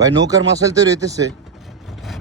ভাই নৌকার মাসাইল তৈরি হইতেছে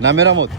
না মেরামত?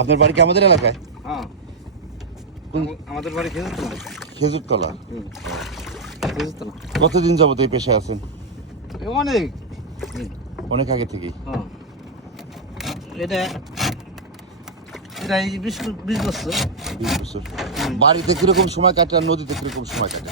আপনার বাড়ি কি আমাদের এলাকায়? হ্যাঁ, আমাদের বাড়ি খেজুরতলা। খেজুরতলা। খেজুরতলা। কতদিন যাবত এই পেশায় আছেন? অনেক অনেক আগে থেকেই। হ্যাঁ, এটা এই 20 বছর। 20 বছর। বাড়িতে কিরকম সময় কাটে আর নদীতে কিরকম সময় কাটে?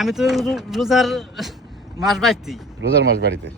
আমি তো রোজার মাস বাইতি। রোজার মাস বাড়িতে?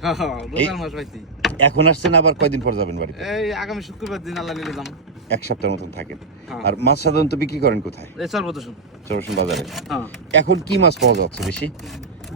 রোজার মাস বাইতি। এখন আসছেন, আবার কয়দিন পর যাবেন বাড়িতে? এই আগামী শুক্রবার দিন আল্লাহ নিলে যাম। এক সপ্তাহের মতন থাকেন। হ্যাঁ। আর মাছ সাধারণত বিক্রি করেন কোথায়? এই সর্বদর্শন। চরসন বাজারে। হ্যাঁ, এখন কি মাছ পাওয়া যাচ্ছে বেশি?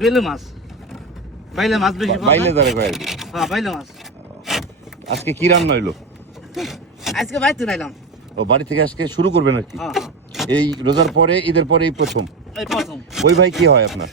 বেলে মাছ। বাইলে মাছ বেশি পাওয়া বাইলে যায়। যারা কয় আর কি। হ্যাঁ, বাইলে মাছ। আজকে কি রান্না হইলো? আজকে বাইতে নাইলাম। ও বাড়ি থেকে আজকে শুরু করবেন আর কি? হ্যাঁ, এই রোজার পরে, ঈদের পরে এই প্রথম? এই প্রথম। ওই ভাই কি হয় আপনার?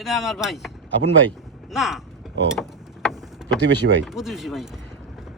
এটা আমার ভাই। আপন ভাই? না, ও, প্রতিবেশী ভাই। প্রতিবেশী ভাই।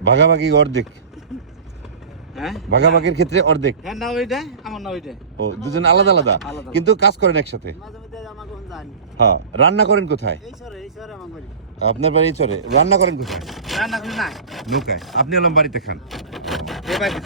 ভাগাভাগি অর্ধেক? হ্যাঁ, ভাগাভাগির ক্ষেত্রে অর্ধেক? হ্যাঁ, না ওইটা আমার না ওইটা। ও, দুজন আলাদা আলাদা আলাদা। কিন্তু কাজ করেন একসাথে? মাঝে মধ্যে আমাকে জানি। হ্যাঁ। রান্না করেন কোথায়? এই সরে আমার বাড়ি। আপনার বাড়ি চরে? রান্না করেন কোথায়? রান্না করি না। নৌকায়? আপনি হলাম বাড়িতে খান? এই বাড়িতে।